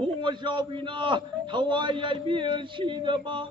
홍어 샤비나 하와이 알비엘 시다바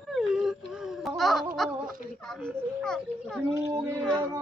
중국이랑은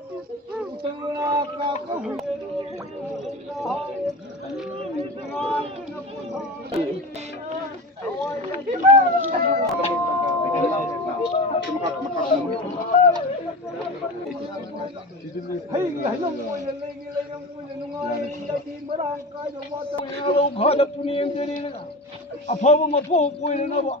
아파보면 보이는 봐.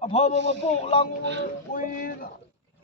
아파보면 보랑고 보이는.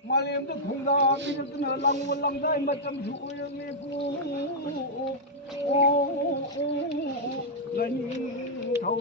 말렘도 공다 비르든 랑고 랑다 맞점 주어영네 부. 라니 타오.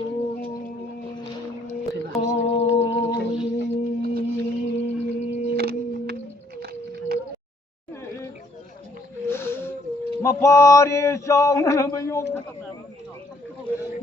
마파리 샤우는 뭐요?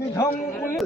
이상군이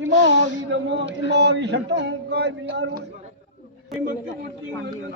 이마기도 뭐 이마기 샷당까지 미야로 이먹도 띵는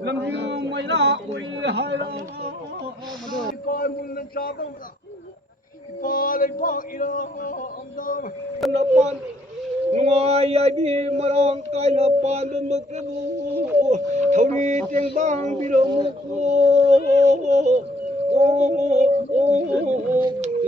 람징 마이라 오이 하이라 이빨문은 짜도가 이빨에 꽉이라 엄다 나판 누아이 아이비 마랑 까이 나판 먹게부 타우리 땡방 빌어먹고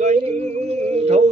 라이닝 타우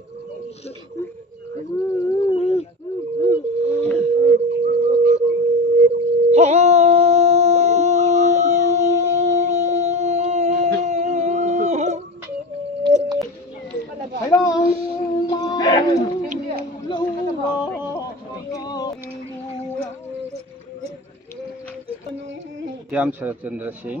श्याम शरद Chandra Singh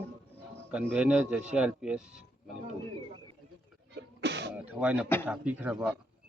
convener JCLPS Manipur थवाई पथा पीखरब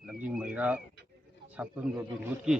लमजिंग मैरा Sapam robin hood की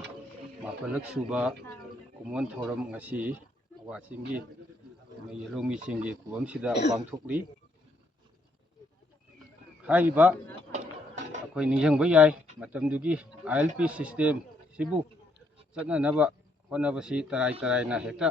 मापलक सुबा कुमोन थौरम ngasi वासिंगी येलोमी सिंगी कुबम सिदा पांगथोकली हाइबा अखोई निजंग याय मतमदुगी ILP सिस्टम सिबु चटननबा होनबसी तराई तराईना हेक्ता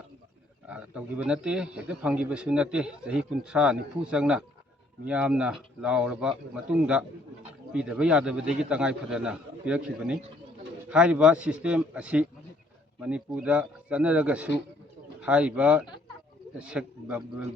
तौगिब नते हेक्ता फंगिबसु नते चही 30 निफु चंगना मियामना लावरबा मतुंगदा पीदबा यादबदगी तंगाई फदना पिरखिबनी हाइबा सिस्टम असि मणिपुरदा चनरगसु हाइबा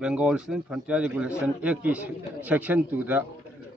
Bengal state frontier regulation act की सेक्शन 2 दा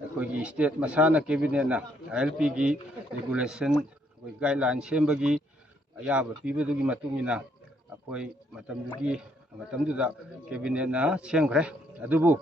अखोगी स्टेट मसाना कैबिनेटना ILP की रेगुलेशन गाइडलाइन सेमबगी अयाब पीबदुगी मतुंगिना अखोई मतमदुदा कैबिनेटना सेंखरे अदुबु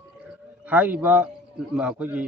हाइबा अखोगी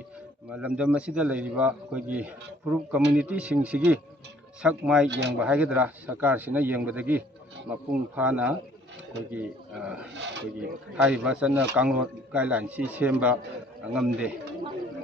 लमदम मसिदा लैरिबा अखोगी फुरुप कम्युनिटी सिंगसिगी sak mai yengba haigedra sarkar sina yengbadagi mapung phana kogi haiba sanna kangrot guideline si semba ngamde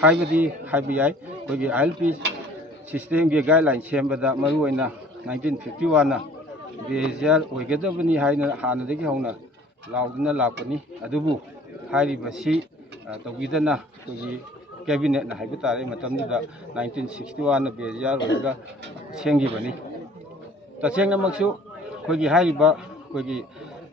haibadi haibiyai kogi ILP system ge guideline sembada maruoina 1951 na bejar oigedabani haina hanadagi hauna lauduna lapani adubu hairibasi togidana kogi cabinet ना हाइबा तारे मतमदुदा 1961 बेजार ओइगा सेंगिबनी तसेंगनमक्सु खोगी हाइबा खोगी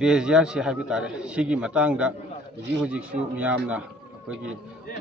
बेजार से हाइबा तारे सिगी मतांगदा हुजिसु मियामना खोगी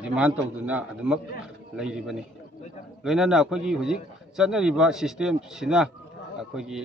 demand तौदुना अदमक लैरिबनी लोइनाना खोगी हुजिक चनरिबा system सिना खोगी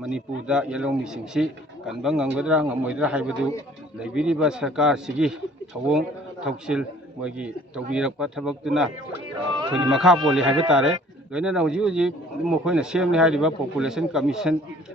मणिपुरदा येलोंग मिसिंगसी कनबा nganggadra ngamoidra हाइबदु लैबिरिबा सरकार सिगी थवोंग थौसिल मोगी तौबीरकपा थबक्तुना खोगी मखा पोली हाइबा तारे लोइनाना हुजी मखोइना सेमनि हाइरिबा पॉपुलेशन कमीशन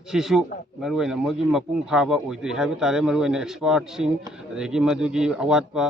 सिसु मरुइना मोगी मपुंग फाबा ओइदे हाइबा तारे मरुइना एक्सपर्ट सिंग अदेगी मदुगी अवातपा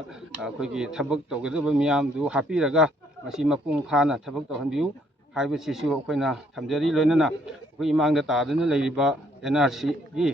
खोगी थबक तौगदबा मियामदु हापिरगा मसी मपुंग फाना थबक तौहनबिउ हाइबा सिसु अखोइना थमजरी लोइनाना अखोई इमांगदा तादुना लैरिबा NRC की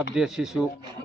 अपडेट सिसु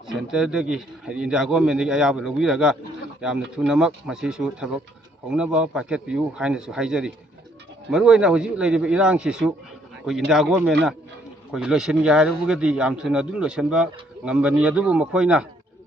सेंटर दगी इंडिया गवर्नमेंट अयाब लौबिरगा यामना थुनमक मसीसु थबक होंगनबा पाकेट पियु हाइनसु हाइजरी मरुइना हुजि लैरिबा इरांग सिसु कोई इंडिया गवर्नमेंट कोई लोइसनगे हाइरबुगदी याम थुना दुम लोइसनबा ngambani adubu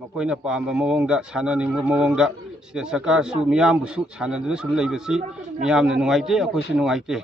मखोइना पाम्बा मवोंगदा सानानिंगबा मवोंगदा सिदा सरकार सु मियामबुसु सानादुना सुम लैबसी मियामना नुंगाइते अखोइसु नुंगाइते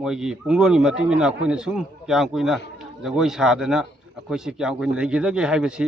ꯃꯣꯏꯒꯤ ꯄꯨꯡꯂꯣꯟꯒꯤ ꯃꯇꯨꯡ ꯏꯟꯅ ꯑꯩꯈꯣꯏꯅ ꯁꯨꯝ ꯀꯌꯥꯝ ꯀꯨꯏꯅ ꯖꯒꯣꯏ ꯁꯥꯗꯅ ꯑꯩꯈꯣꯏꯁꯤ ꯀꯌꯥꯝ ꯀꯨꯏꯅ ꯂꯩꯒꯗꯒꯦ ꯍꯥꯏꯕꯁꯤ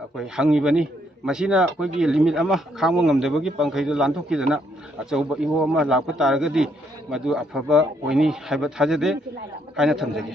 ꯑꯩꯈꯣꯏ ꯍꯪꯉꯤꯕꯅꯤ ꯃꯁꯤꯅ ꯑꯩꯈꯣꯏꯒꯤ ꯂꯤꯃꯤꯠ ꯑꯃ ꯈꯥꯡꯕ ꯉꯝꯗꯕꯒꯤ ꯄꯡꯈꯩꯗꯣ ꯂꯥꯟꯊꯣꯛꯈꯤꯗꯅ ꯑꯆꯧꯕ ꯏꯍꯧ ꯑꯃ ꯂꯥꯛꯄ ꯇꯥꯔꯒꯗꯤ ꯃꯗꯨ ꯑꯐꯕ ꯑꯣꯏꯅꯤ ꯍꯥꯏꯕ ꯊꯥꯖꯗꯦ ꯍꯥꯏꯅ ꯊꯝꯖꯒꯦ